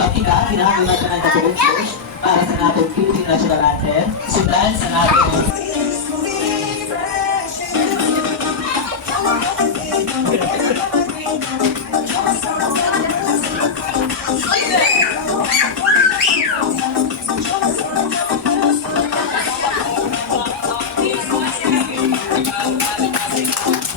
pagkika, ginagawa natin ang kabuong push para sa natong Philippine National Anthem. Sundan sa natong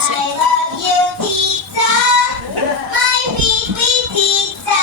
I love you, pizza. My sweet pizza.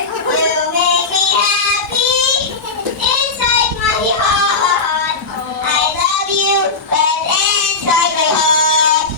You make me happy inside my heart. I love you and inside my heart.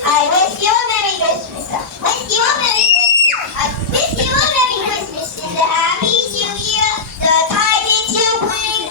I wish you a Merry Christmas. Wish you a Merry Christmas. I wish you a Merry Christmas and a Happy New Year. The tidings you bring,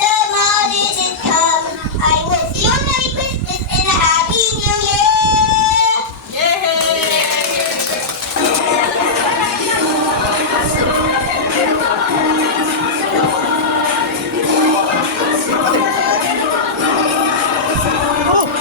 the morning is come. I wish you a Merry Christmas and a Happy New Year.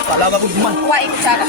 Palaga ko duman. Kuha yung kutsara.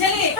David!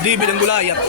David ang gulayat.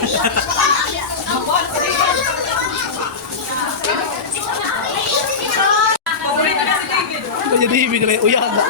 Kaya David na may uyaga.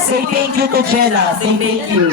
Say thank you to Jella. Say thank you.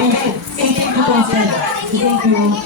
David, say thank you to Jella. Say thank you.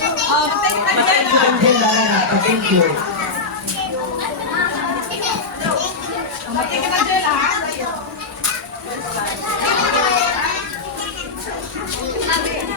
Thank you to Jella. Thank you.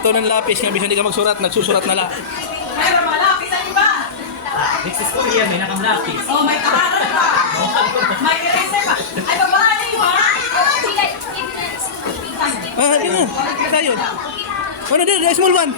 Ito ng lapis nga bisa hindi ka magsurat, nagsusurat na la. Mayroon malapis ang iba. Next school year, may nakamlapis. Oh, may kaharan pa. May eraser pa. Ay, babali mo ha. Yun na. Tayo. Ano din, the small one.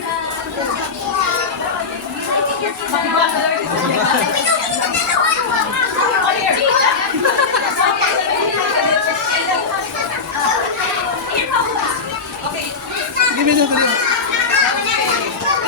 Give me that.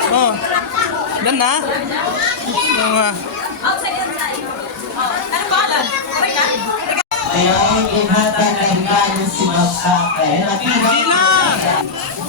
Oh. Dan na. Mga. Ano balan? Ngayon, inhatag ang regalo si Ma'am Sakay. Sila.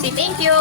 Say thank you.